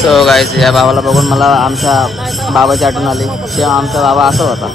So guys या बाबाला बघून मला आमच्या बाबाची आठवण आली. तेव्हा आमचा बाबा असा होता.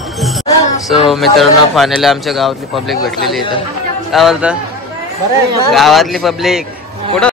सो मित्रांनो फायनली आमच्या गावातली पब्लिक भेटलेली इथं. काय बोलतं गावातली पब्लिक कुठं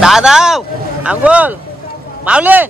दादा अंगोल मावले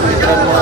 मित्रांनो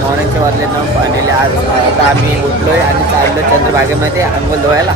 मॉर्निंगचे वाजले 9 फायनली आज आता आम्ही उठलोय आणि चाललोय चंद्रभागेमध्ये अंघोळ धुवायला.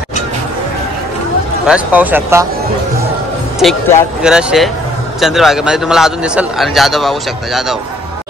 रश पाहू शकता ठीक ठाक रश आहे चंद्रभागेमध्ये तुम्हाला अजून दिसेल. आणि जाधव पाहू शकता जाधव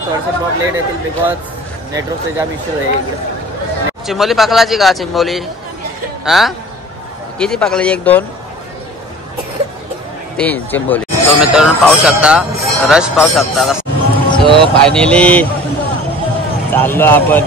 थोडंसं ब्लॉग लेट येतील बिकॉज नेटवर्कचा जाम इश्यू आहे इकडे. चिंबोली पाकलाची का चिंबोली हा किती पाकलाची 1 2 3 चिंबोली. तो मित्रांनो पाहू शकता रश पाहू शकता. सो फायनली चाललो आपण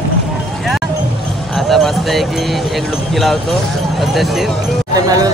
आता मस्त आहे की एक डुबकी लावतो पद्धतशीर.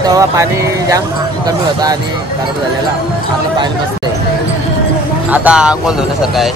तेव्हा पाणी जाम कमी होता आणि खराब झालेला. आता पाणी मस्त आहे आता अंघोळ धुण्यासारखं आहे.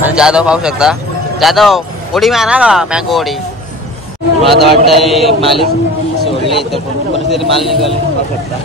आणि जाधव पाहू शकता जाधव उडी मारा का मँगो उडी. मला आता वाटतंय मालिक सोडले तर परिस्थिती माल निघाले पाहू शकता.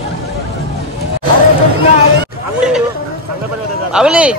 माऊली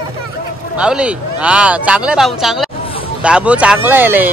माऊली हा चांगलंय बाबू चांगलं बाबू चांगलं आहे ले.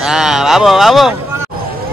हा बाबू बाबू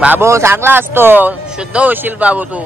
बाबू चांगला असतो शुद्ध होशील बाबू तू.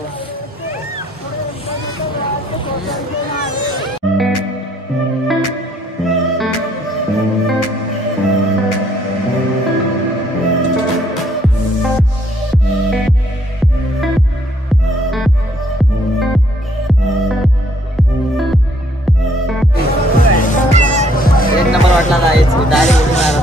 वाटला जायच डायरेक्ट उडी मारले.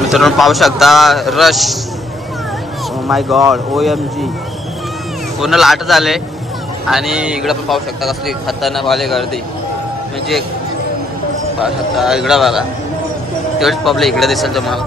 मित्रांनो पाहू शकता rush. Oh my God OMG पूर्ण लाट झाले. आणि इकडं पण पाहू शकता कसली खतरनाक वाले गर्दी. म्हणजे पाहू शकता इकडं बघा तेवढीच पब्लिक इकडे दिसेल तुम्हाला.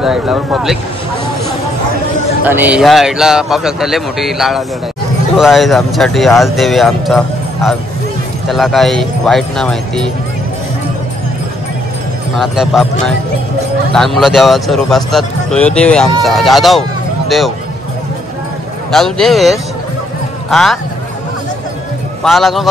साईडला पण पब्लिक आणि ह्या साईडला पाहू शकता लय मोठी लाळ आलेला आहे. तो आहे आमच्यासाठी आज देव आहे आमचा. आज त्याला काही वाईट नाही माहिती मनात काही पाप नाही. लहान मुलं देवाचं रूप असतात. तो देव आहे आमचा जाधव देव. जाधव देव आहेस हा मला लागून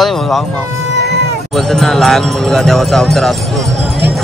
बोलतो ना लहान मुलगा देवाचा अवतार असतो.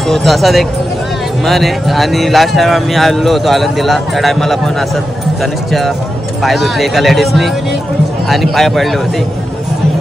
तो तसाच एक मन आहे. आणि लास्ट टाइम आम्ही आलेलो होतो आळंदीला त्या टायमाला पण असंच गणेशच्या पाय धुतले एका लेडीजनी आणि पाय पडले होते.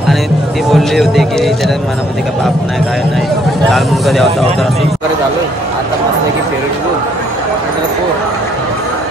आणि ती बोलली होती की त्याच्या मनामध्ये काय पाप नाही काय नाही लहान मुलगा देवाचा अवतार असतो. वगैरे झालो आता मस्त की फेरीटू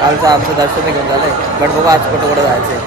कालचं आमचं दर्शन घेऊन झालंय. बट बघा आज कुठं जायचंय.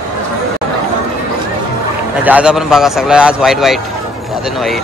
जादा पण बघा सगळं आज वाईट जादा वाईट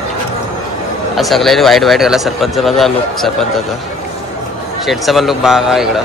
आज सगळ्यांनी वाईट घाला. सरपंचाचा लुक सरपंचाचा शेटचा पण लुक बघा इकडं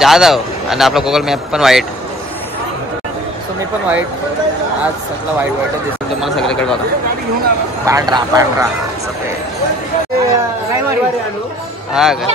जाधव. आणि आपला गुगल मॅप पण वाईट. सो मी पण वाईट आज सगळं वाईट दिसतं तुम्हाला सगळीकडे बघा. पांढरा सफेद हा का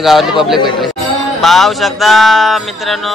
गावातली पब्लिक भेटली पाहू शकता मित्रांनो.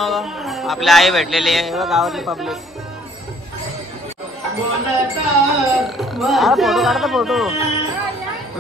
आपली आई भेटलेली आहे गावातली पब्लिक. फोटो काढता फोटो.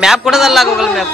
मॅप कुठं चालला गुगल मॅप.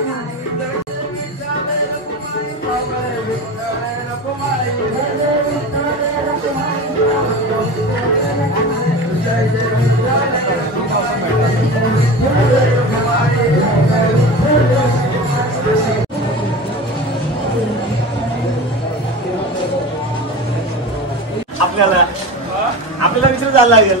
आपल्याला विचार जायला लागेल.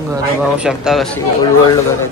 घर पाहू शकता कशी ओल्ड घर आहेत.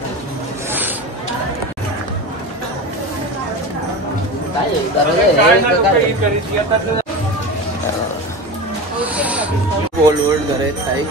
ओल्ड घर आहेत काही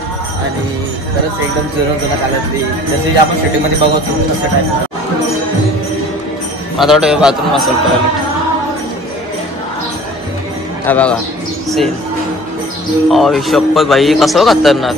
आणि खरंच एकदम जुनं काळातली जसे आपण सिटीमध्ये बघतो तसं काय. माझा वाटतं बाथरूम असेल हा बघा सीन. शपथ भाई कसं खतरनाक.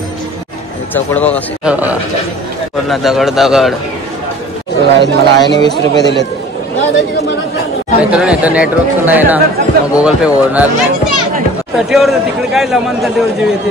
चौकड बघा पूर्ण दगड दगड. मला आईने 20 रुपये दिलेत. मित्रांनो इथं नेटवर्क सुद्धा आहे ना, गुगल पे होणार नाही. तटीवर तिकडे काय लमान तटीवर जे येते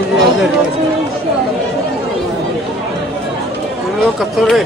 कस्तुरे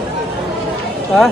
हा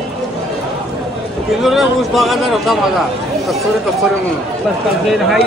ऊस बागायचा होता माझा. कस्तुरे म्हणून ट्रेन हाय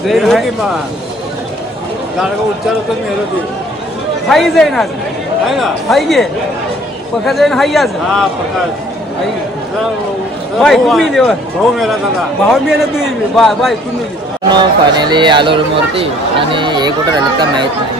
ट्रेन हाय गाडगा उच्चार होतो मी हेलो ती हाई जाईन आज आहे ना. हाय गे पका जाईन हाई आज हा प्रकार हाई बाय तुम्ही देवा भाऊ मेला दादा. भाव मेला तुम्ही बाय तुम्ही फायनली आलो रूमवरती आणि हे कुठं राहिलं का माहीत नाही.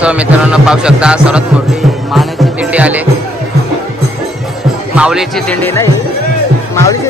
सो मित्रांनो पाहू शकता सर्वात मोठी मानेची दिंडी आले. माऊलीची दिंडी नाही, माऊलीची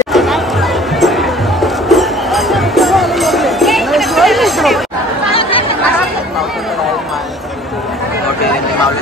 मोठी दिंडी माऊली.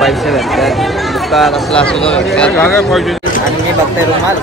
पैसे भेटतात दुका कसला असू भेटतात. आणि मी बघतोय रुमाल.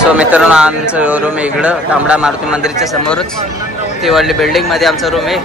सो मित्रांनो आमचं रूम आहे इकडं तांबडा मारुती मंदिराच्या समोरच ती वाढली बिल्डिंग मध्ये आमचा रूम आहे.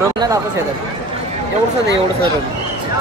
रूम नाही दाखवू शकत एवढंच रूम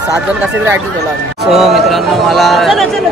7 जण कसे तरी ऍडजस्ट झाला. सो मित्रांनो मला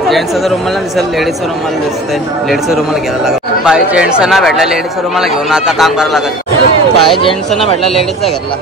जेंट्सचा रुमाल ना दिसेल, लेडीजचा रुमाल दिसतंय. लेडीजचा रुमाल घ्यायला लागला. बाय जेंट्सचा ना भेटला, लेडीजचा रुमाल घेऊन आता काम करायला लागत. बाय जेंट्सचा ना भेटला, लेडीजचा घेतला.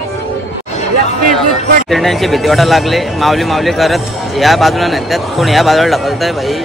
दिंड्यांची भीती वाटायला लागले. माऊली माऊली करत या बाजूला नेतात, कोण या बाजूला ढकलतंय भाई.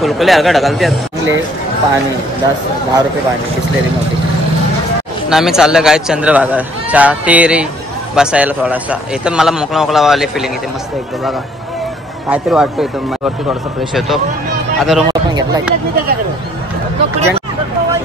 कुलकुले हलका ढकलतात. पाणी 10 रुपये पाणी बिसलेरी मोठी ना. मी चाललं काय चंद्रभागा चहा तेरी बसायला थोडासा. इथं मला मोकळा मोकळावाली फिलिंग येते मस्त एकदम. बघा काहीतरी वाटतो इथं वरती थोडासा फ्रेश होतो. आता रूम पण घेतलाय.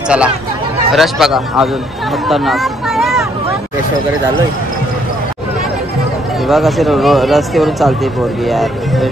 चला रश बघा अजून खतरनाक. फ्रेश वगैरे झालोय. बघा कसे रस्त्यावरून चालते पोरगी यार.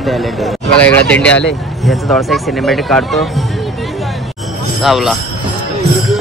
टॅलेंट आहे बघा. इकडे दिंडी आले. याचा थोडासा एक सिनेमॅटिक काढतो. सावला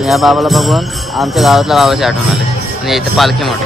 या बाबाला बघून आमच्या गावातल्या बाबाची आठवण आले. आणि इथं पालखी मोठी.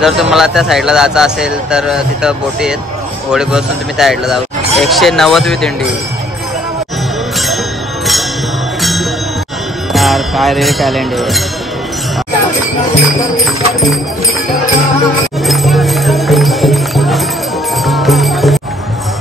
जर तुम्हाला त्या साईडला जायचं असेल तर तिथं बोटी आहेत. होडी बसून तुम्ही त्या साईडला जाऊ. 190वी दिंडी यार. काय रे टॅलेंट आहे.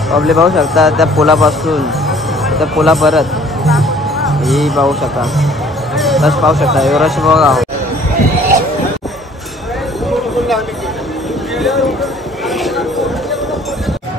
पब्लिक पाहू शकता त्या पुलापासून त्या पुला परत ही पाहू शकता. रश पाहू शकता. रश बघा.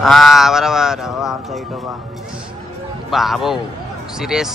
हा बरोबर आमचा विठोबा बाबो सिरियस.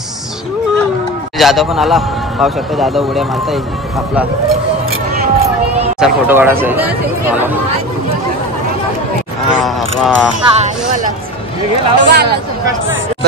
जाधव पण आला पाहू शकता. जाधव उड्या मारता येईल आपला. फोटो काढायचा आहे.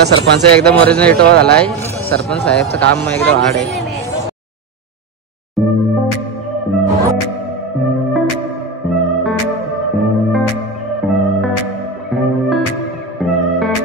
सरपंच एकदम ओरिजिनल विठोबा झालाय. सरपंच साहेबचं काम एकदम हार्ड आहे.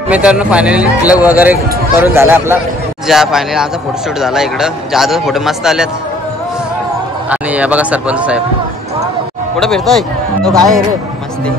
मित्रांनो फायनली प्लग वगैरे करून झाला आपला. ज्या फायनली आमचा फोटोशूट झाला इकडं. जाधव फोटो मस्त आलेत. आणि या बघा सरपंच साहेब कुठं फिरतोय तो. काय आहे रे मस्ती.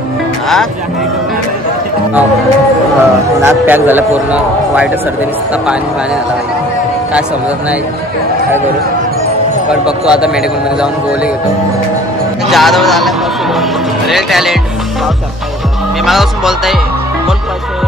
हा नाक पॅक झाला पूर्ण. वाईट सर्दी नुसता पाणी झाला. काय समजत नाही काय करू. पण बघतो आता मेडिकलमध्ये जाऊन गोळी घेतो. जाधव झाला रेल टॅलेंट. मी मलापासून बोलताय. कोण पैसे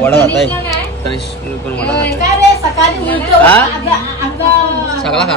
वडा जात आहे. सगळा का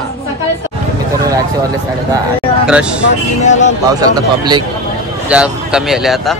मित्र राक्षे वाले 10:30. क्रश पाहू शकता. पब्लिक ज्या कमी आले आता.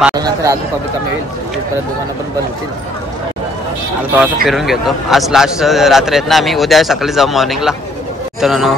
12 नंतर अजून पब्लिक कमी होईल. परत दुकानं पण बंद होतील. आता थोडासा फिरून घेतो. आज लास्ट रात्री आहेत ना. आम्ही उद्या सकाळी जाऊ मॉर्निंगला. मित्रांनो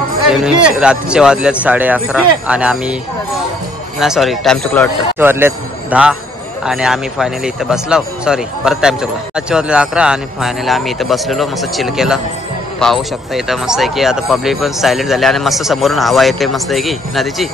रात्रीचे वाजलेत 11:30 आणि आम्ही नाही सॉरी टाइम चुकला वाटतं. वाजलेत 10 आणि आम्ही फायनली इथं बसलो. सॉरी परत टाइम चुकला. 5 वाजले 11 आणि फायनली आम्ही इथं बसलेलो. मस्त चिल केला. पाहू शकता इथं मस्त आहे की आता पब्लिक पण सायलेंट झाले आणि मस्त समोरून हवा येते मस्त आहे की नदीची.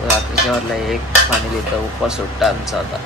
त्याच्यावरला एक पाणी लिहितं उपर सुट्टा आमचा आता.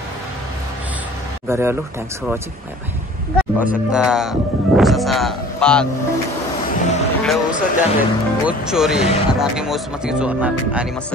घरी आलो. Thanks for watching. Bye bye. पाहू शकता ऊसाचा बाग. इकडे ऊसच जास्त ऊस चोरी. आता आम्ही ऊस मस्त चोरणार आणि मस्त